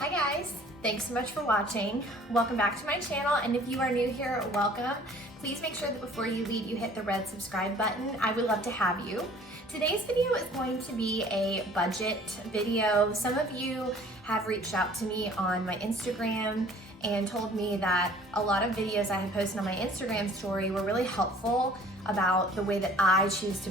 Hi guys, thanks so much for watching. Welcome back to my channel, and if you are new here, welcome. Please make sure that before you leave you hit the red subscribe button. I would love to have you. Today's video is going to be a budget video. Some of you have reached out to me on my Instagram and told me that a lot of videos I have posted on my Instagram story were really helpful about the way that I choose to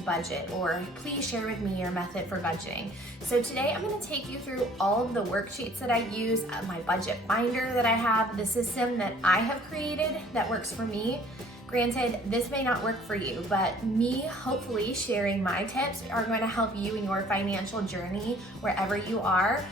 budget, or please share with me your method for budgeting. So today I'm going to take you through all of the worksheets that I use, my budget binder that I have, the system that I have created that works for me. Granted, this may not work for you, but me hopefully sharing my tips are going to help you in your financial journey wherever you are.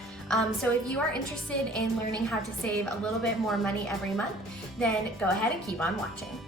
So if you are interested in learning how to save a little bit more money every month, then go ahead and keep on watching.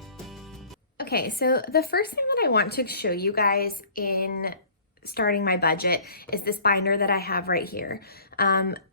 Okay, so the first thing that I want to show you guys in starting my budget is this binder that I have right here.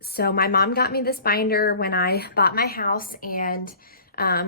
So my mom got me this binder when I bought my house, and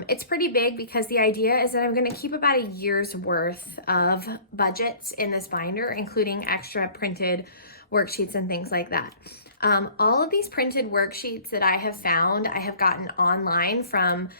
it's pretty big because the idea is that I'm going to keep about a year's worth of budgets in this binder, including extra printed worksheets and things like that. All of these printed worksheets that I have found, I have gotten online from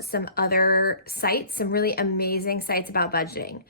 some other sites, some really amazing sites about budgeting.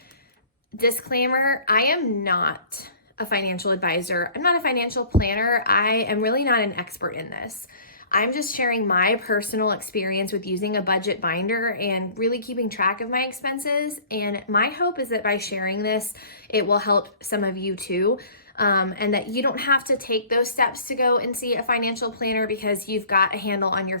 Disclaimer, I am not a financial advisor. I'm not a financial planner. I am really not an expert in this. I'm just sharing my personal experience with using a budget binder and really keeping track of my expenses. And my hope is that by sharing this, it will help some of you too. And that you don't have to take those steps to go and see a financial planner because you've got a handle on your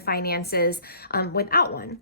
finances without one.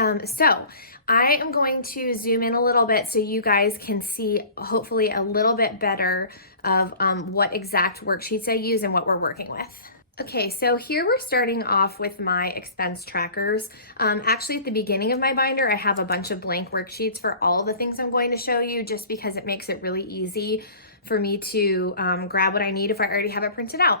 So I am going to zoom in a little bit so you guys can see hopefully a little bit better of what exact worksheets I use and what we're working with. Okay, so here we're starting off with my expense trackers. Actually, at the beginning of my binder, I have a bunch of blank worksheets for all the things I'm going to show you, just because it makes it really easy for me to grab what I need if I already have it printed out.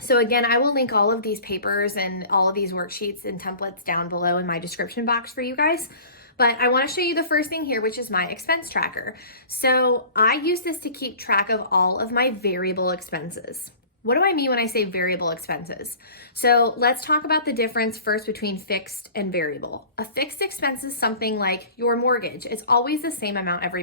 So again, I will link all of these papers and all of these worksheets and templates down below in my description box for you guys. But I want to show you the first thing here, which is my expense tracker. So I use this to keep track of all of my variable expenses. What do I mean when I say variable expenses? So let's talk about the difference first between fixed and variable. A fixed expense is something like your mortgage. It's always the same amount every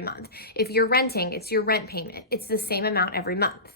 month. If you're renting, it's your rent payment. It's the same amount every month.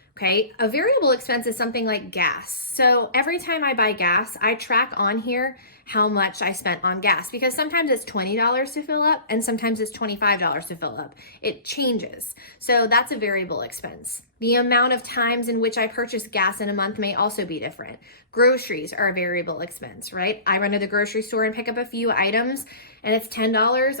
Okay, a variable expense is something like gas. So every time I buy gas, I track on here how much I spent on gas, because sometimes it's $20 to fill up and sometimes it's $25 to fill up. It changes. So that's a variable expense. The amount of times in which I purchase gas in a month may also be different. Groceries are a variable expense, right? I run to the grocery store and pick up a few items and it's $10,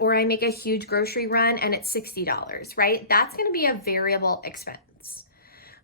or I make a huge grocery run and it's $60, right? That's going to be a variable expense.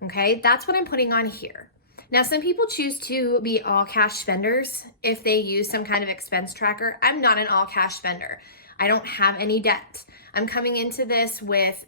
Okay, that's what I'm putting on here. Now, some people choose to be all cash spenders if they use some kind of expense tracker. I'm not an all cash spender. I don't have any debt. I'm coming into this with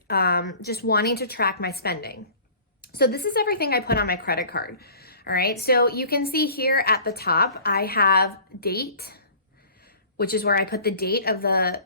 just wanting to track my spending. So this is everything I put on my credit card. All right, so you can see here at the top, I have date, which is where I put the date of the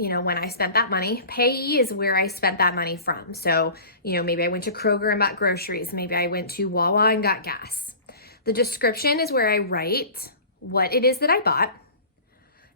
when I spent that money. Payee is where I spent that money from. So, maybe I went to Kroger and bought groceries. Maybe I went to Wawa and got gas. The description is where I write what it is that I bought.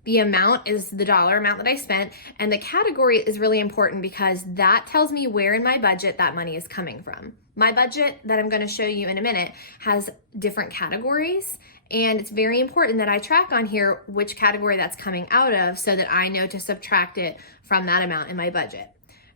The amount is the dollar amount that I spent. And the category is really important because that tells me where in my budget that money is coming from. My budget that I'm going to show you in a minute has different categories, and it's very important that I track on here which category that's coming out of so that I know to subtract it from that amount in my budget.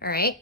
All right.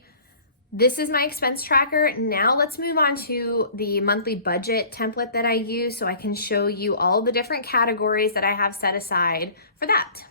This is my expense tracker. Now let's move on to the monthly budget template that I use so I can show you all the different categories that I have set aside for that.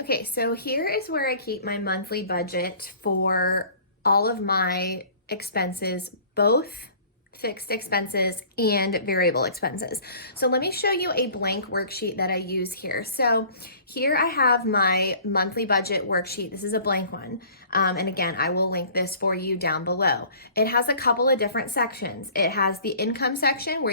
Okay, so here is where I keep my monthly budget for all of my expenses, both fixed expenses and variable expenses. So let me show you a blank worksheet that I use here. So here I have my monthly budget worksheet. This is a blank one. And again, I will link this for you down below. It has a couple of different sections. It has the income section where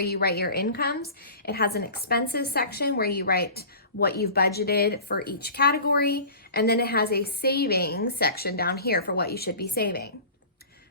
you write your incomes. It has an expenses section where you write what you've budgeted for each category. And then it has a savings section down here for what you should be saving.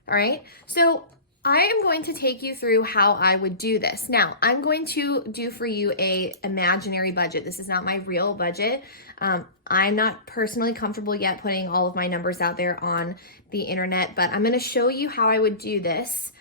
All right. So I am going to take you through how I would do this. Now, I'm going to do for you a imaginary budget. This is not my real budget. I'm not personally comfortable yet putting all of my numbers out there on the internet, but I'm going to show you how I would do this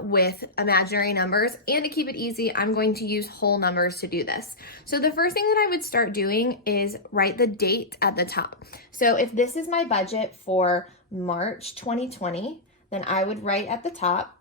with imaginary numbers. And to keep it easy, I'm going to use whole numbers to do this. So the first thing that I would start doing is write the date at the top. So if this is my budget for March 2020, then I would write at the top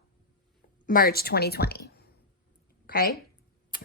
March 2020. Okay.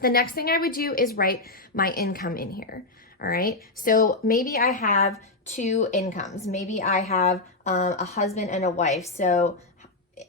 The next thing I would do is write my income in here. All right. So maybe I have two incomes. Maybe I have a husband and a wife. So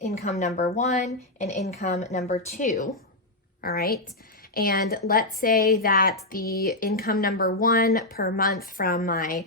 income number 1 and income number 2. All right. And let's say that the income number 1 per month from my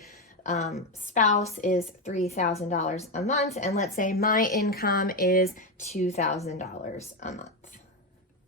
spouse is $3,000 a month, and let's say my income is $2,000 a month.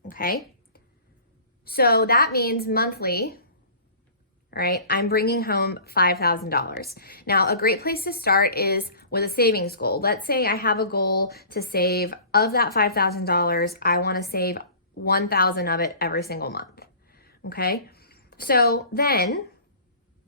Okay, so that means monthly, all right, I'm bringing home $5,000. Now, a great place to start is with a savings goal. Let's say I have a goal to save, of that $5,000, I want to save $1,000 of it every single month. Okay, so then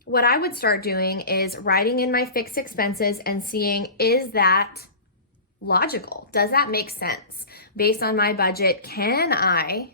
what I would start doing is writing in my fixed expenses and seeing, is that logical? Does that make sense? Based on my budget, can I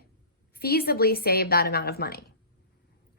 feasibly save that amount of money?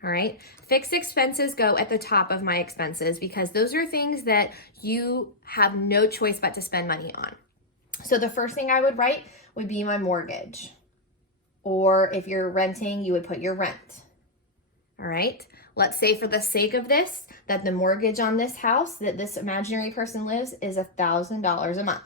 All right. Fixed expenses go at the top of my expenses because those are things that you have no choice but to spend money on. So the first thing I would write would be my mortgage. Or if you're renting, you would put your rent. All right. Let's say for the sake of this, that the mortgage on this house that this imaginary person lives is $1,000 a month.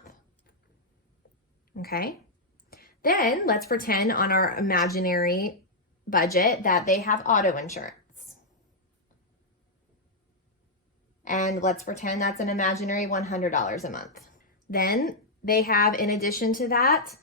Okay. Then let's pretend on our imaginary budget that they have auto insurance. And let's pretend that's an imaginary $100 a month. Then they have, in addition to that,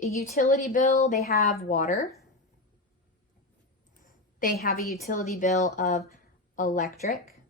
a utility bill, they have water. They have a utility bill of electric.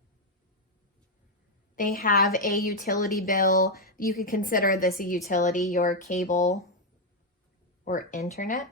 They have a utility bill, you could consider this a utility, your cable or internet.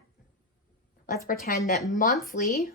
Let's pretend that monthly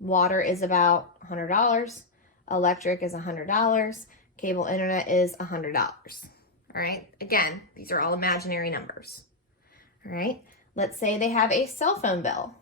water is about $100, electric is $100, cable internet is $100. All right, again, these are all imaginary numbers. All right, let's say they have a cell phone bill.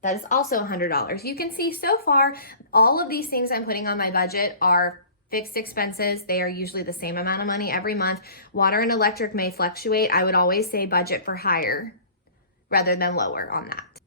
That is also $100. You can see so far, all of these things I'm putting on my budget are fixed expenses. They are usually the same amount of money every month. Water and electric may fluctuate. I would always say budget for higher rather than lower on that.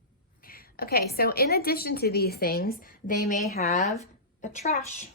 Okay, so in addition to these things, they may have a trash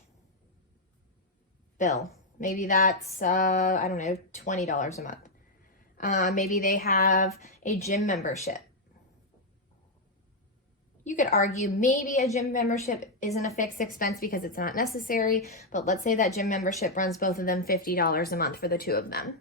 bill. Maybe that's, I don't know, $20 a month. Maybe they have a gym membership. You could argue maybe a gym membership isn't a fixed expense because it's not necessary, but let's say that gym membership runs both of them $50 a month for the two of them.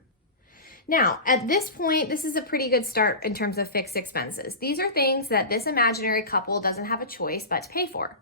Now, at this point, this is a pretty good start in terms of fixed expenses. These are things that this imaginary couple doesn't have a choice but to pay for,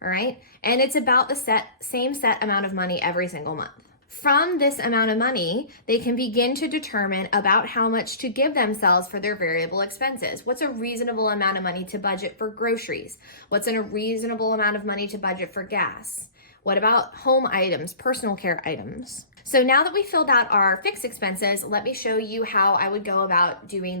all right? And it's about the same set amount of money every single month. From this amount of money, they can begin to determine about how much to give themselves for their variable expenses. What's a reasonable amount of money to budget for groceries? What's a reasonable amount of money to budget for gas? What about home items, personal care items? So now that we filled out our fixed expenses, let me show you how I would go about doing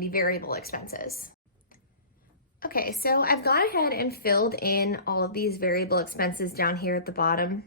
the variable expenses. Okay, so I've gone ahead and filled in all of these variable expenses down here at the bottom.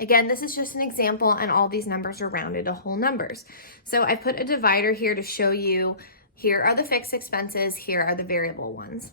Again, this is just an example and all these numbers are rounded to whole numbers. So I put a divider here to show you, here are the fixed expenses, here are the variable ones.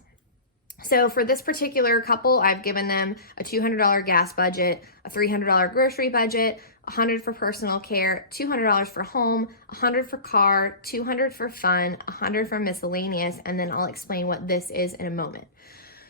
So for this particular couple, I've given them a $200 gas budget, a $300 grocery budget, $100 for personal care, $200 for home, $100 for car, $200 for fun, $100 for miscellaneous, and then I'll explain what this is in a moment.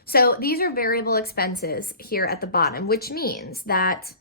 So these are variable expenses here at the bottom, which means that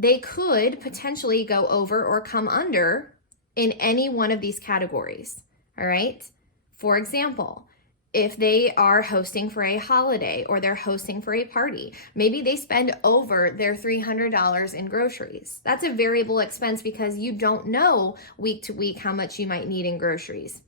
they could potentially go over or come under in any one of these categories, all right? For example, if they are hosting for a holiday or they're hosting for a party, maybe they spend over their $300 in groceries. That's a variable expense because you don't know week to week how much you might need in groceries.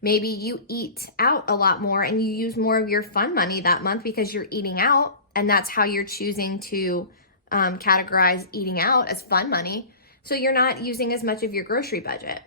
Maybe you eat out a lot more and you use more of your fun money that month because you're eating out, and that's how you're choosing to categorize eating out as fun money. So you're not using as much of your grocery budget.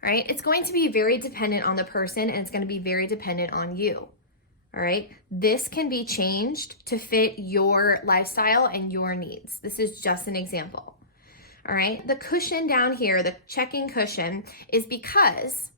Right? It's going to be very dependent on the person, and it's going to be very dependent on you. All right? This can be changed to fit your lifestyle and your needs. This is just an example. All right? The cushion down here, the checking cushion, is because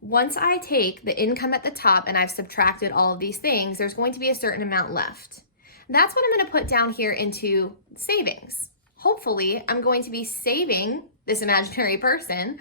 once I take the income at the top and I've subtracted all of these things, there's going to be a certain amount left. And that's what I'm going to put down here into savings. Hopefully, I'm going to be saving this imaginary person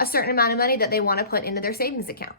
a certain amount of money that they want to put into their savings account.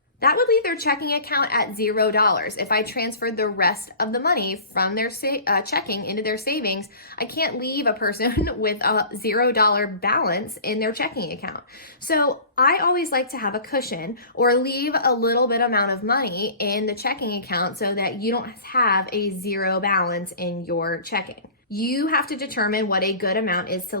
That would leave their checking account at $0. If I transferred the rest of the money from their checking into their savings, I can't leave a person with a $0 balance in their checking account. So I always like to have a cushion or leave a little bit amount of money in the checking account so that you don't have a zero balance in your checking. You have to determine what a good amount is to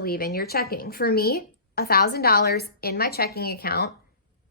leave in your checking. For me, $1,000 in my checking account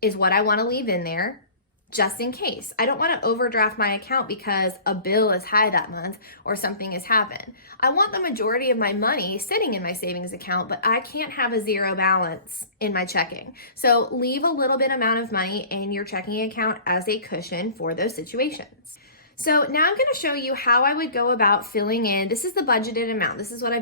is what I want to leave in there just in case. I don't want to overdraft my account because a bill is high that month or something has happened. I want the majority of my money sitting in my savings account, but I can't have a zero balance in my checking. So leave a little bit amount of money in your checking account as a cushion for those situations. So now I'm going to show you how I would go about filling in. This is the budgeted amount. This is what I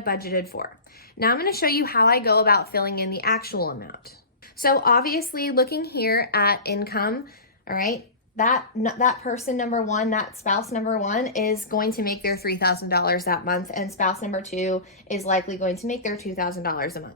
budgeted for. Now I'm going to show you how I go about filling in the actual amount. So obviously looking here at income, all right, that person number one, that spouse number one is going to make their $3,000 that month, and spouse number two is likely going to make their $2,000 a month.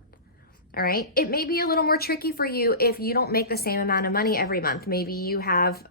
All right. It may be a little more tricky for you if you don't make the same amount of money every month. Maybe you have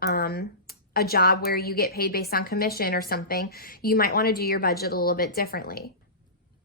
a job where you get paid based on commission or something. You might want to do your budget a little bit differently.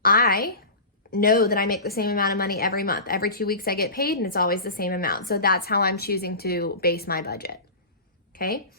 I know that I make the same amount of money every month. Every 2 weeks I get paid and it's always the same amount. So that's how I'm choosing to base my budget. Okay.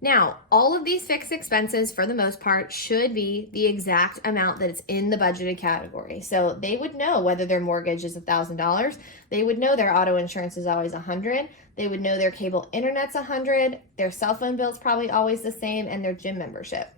Now, all of these fixed expenses for the most part should be the exact amount that it's in the budgeted category. So they would know whether their mortgage is $1,000. They would know their auto insurance is always $100. They would know their cable internet's $100. Their cell phone bill's probably always the same, and their gym membership.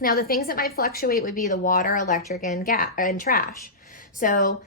Now, the things that might fluctuate would be the water, electric, and gas and trash. So,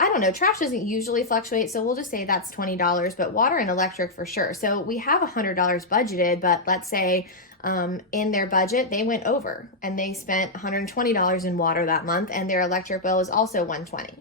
I don't know, trash doesn't usually fluctuate, so we'll just say that's $20, but water and electric for sure. So we have $100 budgeted, but let's say in their budget, they went over and they spent $120 in water that month, and their electric bill is also $120.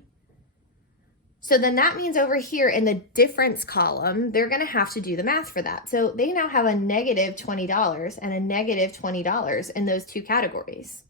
So then that means over here in the difference column, they're going to have to do the math for that. So they now have a negative $20 and a negative $20 in those two categories.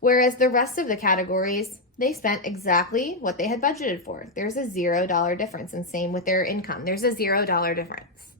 Whereas the rest of the categories, they spent exactly what they had budgeted for. There's a $0 difference, and same with their income. There's a $0 difference.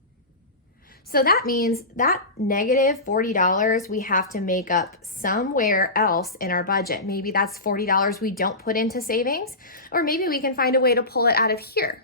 So that means that negative $40 we have to make up somewhere else in our budget. Maybe that's $40 we don't put into savings, or maybe we can find a way to pull it out of here.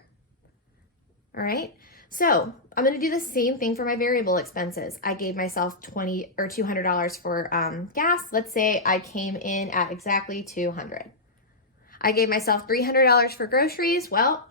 All right. So I'm going to do the same thing for my variable expenses. I gave myself $20 or $200 for gas. Let's say I came in at exactly $200. I gave myself $300 for groceries. Well,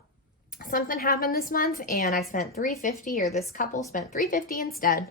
something happened this month and I spent $350, or this couple spent $350 instead.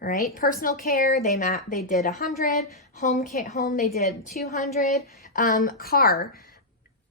All right. Personal care, they did $100. Home they did $200. Car.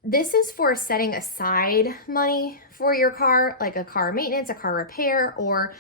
This is for setting aside money for your car, like a car maintenance, a car repair, or,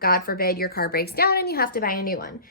God forbid your car breaks down and you have to buy a new one.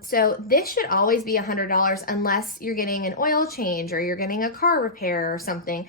So this should always be $100 unless you're getting an oil change or you're getting a car repair or something.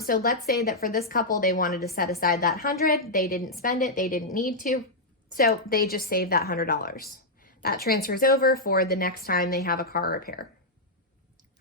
So let's say that for this couple, they wanted to set aside that $100. They didn't spend it. They didn't need to. So they just saved that $100. That transfers over for the next time they have a car repair.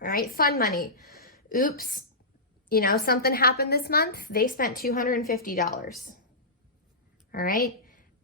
All right. Fun money. Oops. Something happened this month. They spent $250. All right.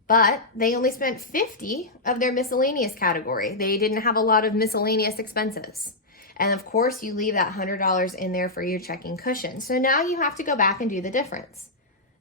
But they only spent $50 of their miscellaneous category. They didn't have a lot of miscellaneous expenses. And of course, you leave that $100 in there for your checking cushion. So now you have to go back and do the difference.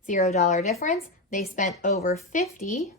$0 difference They spent over 50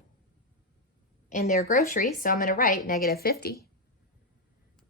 in their groceries, so I'm going to write negative 50.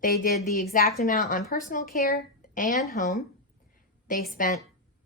They did the exact amount on personal care and home. They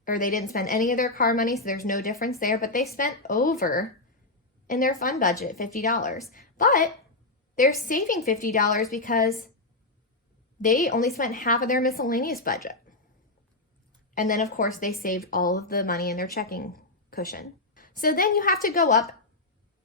didn't spend any of their car money, so there's no difference there, but they spent over in their fun budget, $50. But they're saving $50 because they only spent half of their miscellaneous budget. And then, of course, they saved all of the money in their checking cushion. So then you have to go up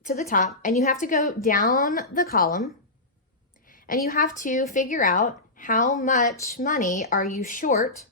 to the top and you have to go down the column and you have to figure out how much money are you short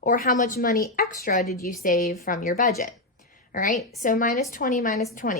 or how much money extra did you save from your budget. All right, so minus 20,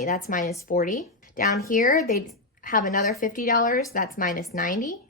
that's minus 40. Down here, they have another $50, that's minus 90.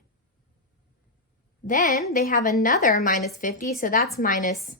Then they have another minus 50, so that's minus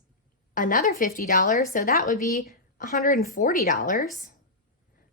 another $50, so that would be $140.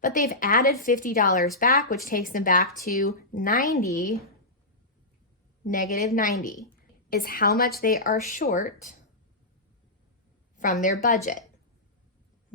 But they've added $50 back, which takes them back to 90, negative 90, is how much they are short from their budget.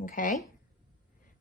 Okay?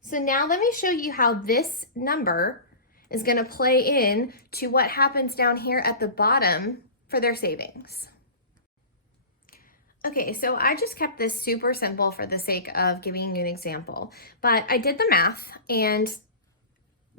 So now let me show you how this number is going to play in to what happens down here at the bottom for their savings. Okay, so I just kept this super simple for the sake of giving you an example, but I did the math, and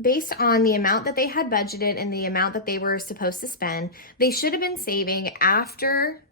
based on the amount that they had budgeted and the amount that they were supposed to spend, they should have been saving after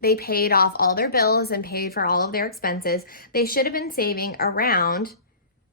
they paid off all their bills and paid for all of their expenses. They should have been saving around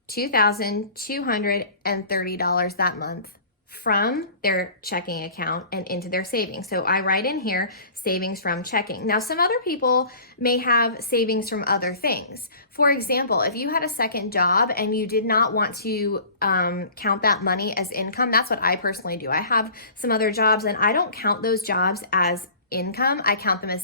$2,230 that month from their checking account and into their savings. So I write in here savings from checking. Now, some other people may have savings from other things. For example, if you had a second job and you did not want to count that money as income, that's what I personally do. I have some other jobs and I don't count those jobs as income. I count them as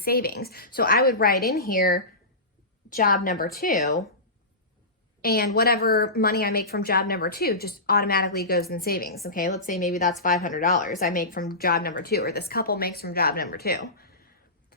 savings. So I would write in here job number 2, and whatever money I make from job number 2 just automatically goes in savings. Okay, let's say maybe that's $500 I make from job number 2, or this couple makes from job number 2.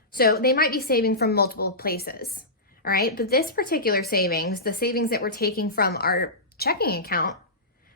So they might be saving from multiple places. All right, but this particular savings, the savings that we're taking from our checking account,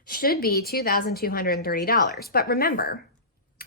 should be $2,230. But remember,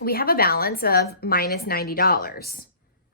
we have a balance of minus $90.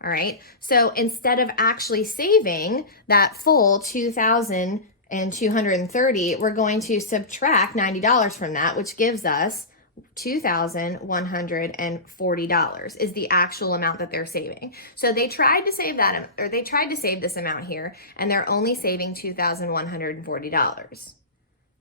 All right, so instead of actually saving that full $2,230, we're going to subtract $90 from that, which gives us $2,140 is the actual amount that they're saving. So they tried to save that, or they tried to save this amount here, and they're only saving $2,140.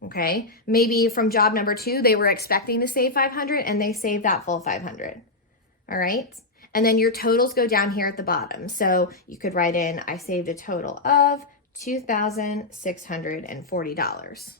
Okay, maybe from job number 2, they were expecting to save $500 and they saved that full $500. All right, and then your totals go down here at the bottom. So you could write in, I saved a total of $2,640.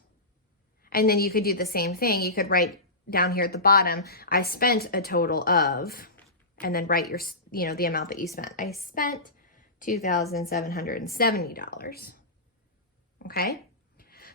And then you could do the same thing. You could write down here at the bottom, I spent a total of, and then write your, the amount that you spent. I spent $2,770. Okay.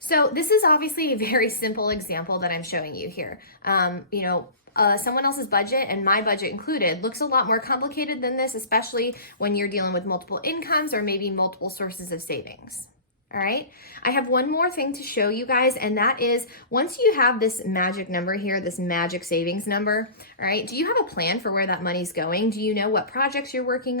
So this is obviously a very simple example that I'm showing you here. Someone else's budget and my budget included looks a lot more complicated than this, especially when you're dealing with multiple incomes or maybe multiple sources of savings. All right, I have one more thing to show you guys, and that is once you have this magic number here, this magic savings number, all right, do you have a plan for where that money's going? Do you know what projects you're working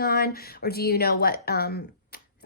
on, or do you know what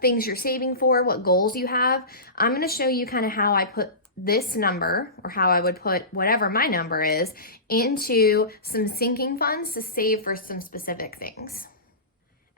things you're saving for, what goals you have? I'm going to show you kind of how I put this number, or how I would put whatever my number is, into some sinking funds to save for some specific things.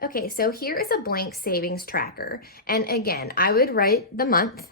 Okay, so here is a blank savings tracker. And again, I would write the month,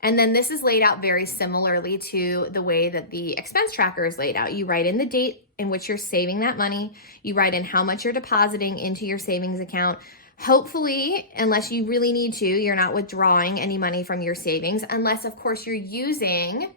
and then this is laid out very similarly to the way that the expense tracker is laid out. You write in the date in which you're saving that money, you write in how much you're depositing into your savings account. Hopefully, unless you really need to, you're not withdrawing any money from your savings, unless of course you're using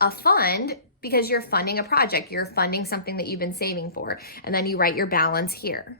a fund because you're funding a project, you're funding something that you've been saving for, and then you write your balance here.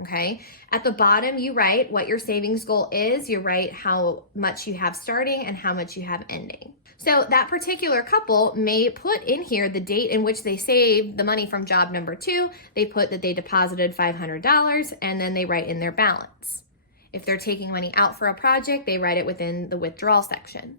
Okay, at the bottom you write what your savings goal is, you write how much you have starting and how much you have ending. So that particular couple may put in here the date in which they saved the money from job number 2. They put that they deposited $500, and then they write in their balance. If they're taking money out for a project, they write it within the withdrawal section.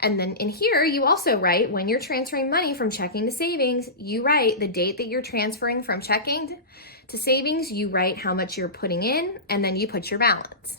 And then in here, you also write when you're transferring money from checking to savings, you write the date that you're transferring from checking to savings, you write how much you're putting in, and then you put your balance.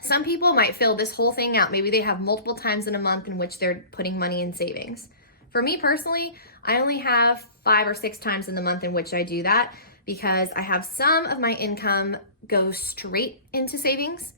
Some people might fill this whole thing out. Maybe they have multiple times in a month in which they're putting money in savings. For me personally, I only have 5 or 6 times in the month in which I do that because I have some of my income go straight into savings,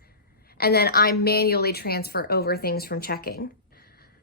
and then I manually transfer over things from checking.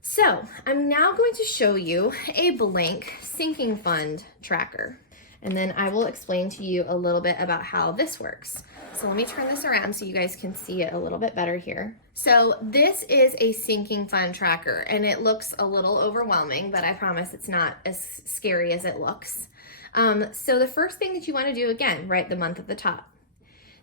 So I'm now going to show you a blank sinking fund tracker, and then I will explain to you a little bit about how this works. So let me turn this around so you guys can see it a little bit better here. So this is a sinking fund tracker, and it looks a little overwhelming, but I promise it's not as scary as it looks. So the first thing that you want to do, again, write the month at the top.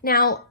Now,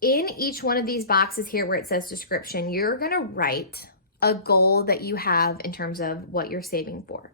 in each one of these boxes here where it says description, you're going to write a goal that you have in terms of what you're saving for.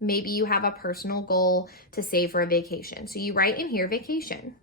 Maybe you have a personal goal to save for a vacation. So you write in here vacation.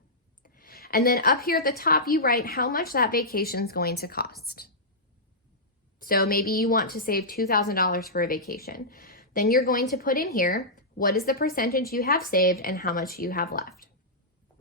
And then up here at the top, you write how much that vacation is going to cost. So maybe you want to save $2,000 for a vacation. Then you're going to put in here, what is the percentage you have saved and how much you have left.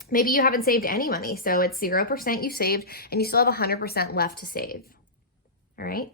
Maybe you haven't saved any money, so it's 0% you saved and you still have 100% left to save. All right.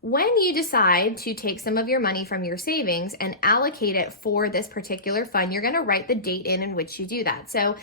When you decide to take some of your money from your savings and allocate it for this particular fund, you're going to write the date in which you do that. So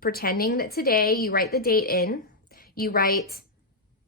pretending that today you write the date in, you write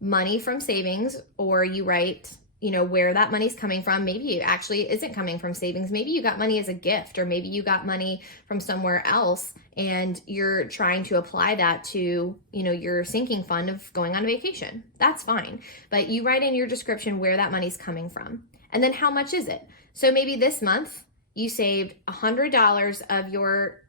money from savings, or you write, where that money's coming from. Maybe it actually isn't coming from savings. Maybe you got money as a gift, or maybe you got money from somewhere else and you're trying to apply that to, your sinking fund of going on vacation. That's fine. But you write in your description where that money's coming from. And then how much is it? So maybe this month you saved $100 of your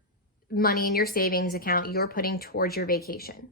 money in your savings account you're putting towards your vacation.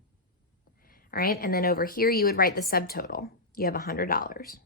All right. And then over here, you would write the subtotal. You have $100.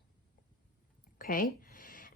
Okay.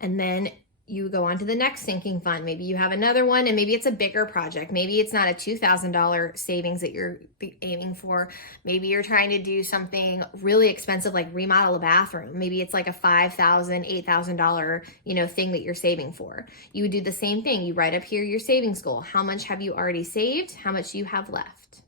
And then you go on to the next sinking fund. Maybe you have another one, and maybe it's a bigger project. Maybe it's not a $2,000 savings that you're aiming for. Maybe you're trying to do something really expensive, like remodel a bathroom. Maybe it's like a $5,000, $8,000, thing that you're saving for. You would do the same thing. You write up here your savings goal. How much have you already saved? How much you have left?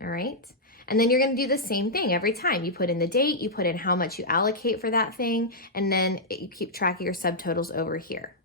All right. And then you're going to do the same thing every time. You put in the date, you put in how much you allocate for that thing, and then you keep track of your subtotals over here.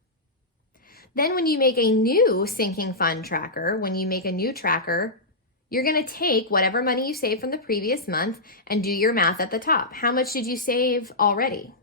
Then when you make a new sinking fund tracker, when you make a new tracker, you're going to take whatever money you saved from the previous month and do your math at the top. How much did you save already?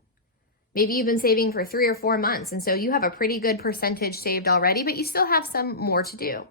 Maybe you've been saving for 3 or 4 months, and so you have a pretty good percentage saved already, but you still have some more to do.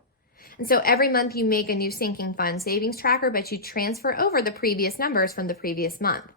And so every month you make a new sinking fund savings tracker, but you transfer over the previous numbers from the previous month.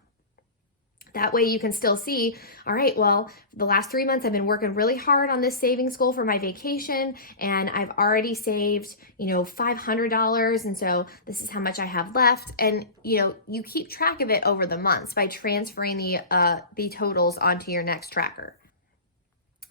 That way you can still see, all right, well, the last 3 months I've been working really hard on this savings goal for my vacation, and I've already saved, $500. And so this is how much I have left. And, you keep track of it over the months by transferring the totals onto your next tracker.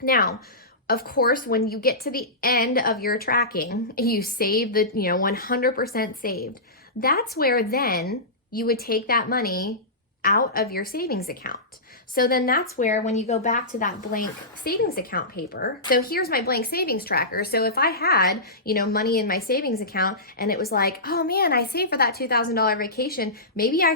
Now, of course, when you get to the end of your tracking, you save the, 100% saved. That's where then you would take that money out of your savings account. So then that's where, when you go back to that blank savings account paper, so here's my blank savings tracker. So if I had, money in my savings account and it was like, oh man, I saved for that $2,000 vacation, maybe I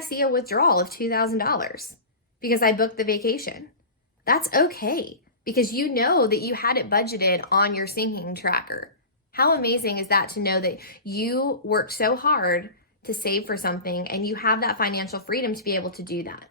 see a withdrawal of $2,000 because I booked the vacation. That's okay, because you know that you had it budgeted on your sinking tracker. How amazing is that to know that you worked so hard to save for something and you have that financial freedom to be able to do that,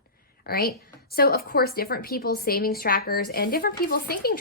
all right? So of course, different people's savings trackers and different people's sinking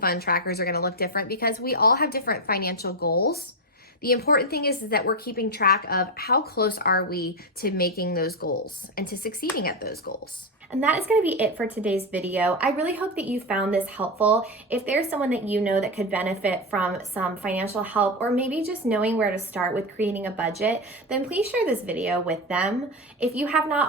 fund trackers are gonna look different because we all have different financial goals. The important thing is that we're keeping track of how close are we to making those goals and to succeeding at those goals. And that is going to be it for today's video. I really hope that you found this helpful. If there's someone that you know that could benefit from some financial help, or maybe just knowing where to start with creating a budget, then please share this video with them. If you have not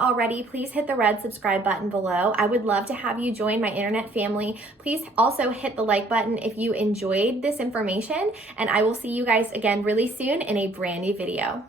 already, please hit the red subscribe button below. I would love to have you join my internet family. Please also hit the like button if you enjoyed this information, and I will see you guys again really soon in a brand new video.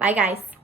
Bye guys.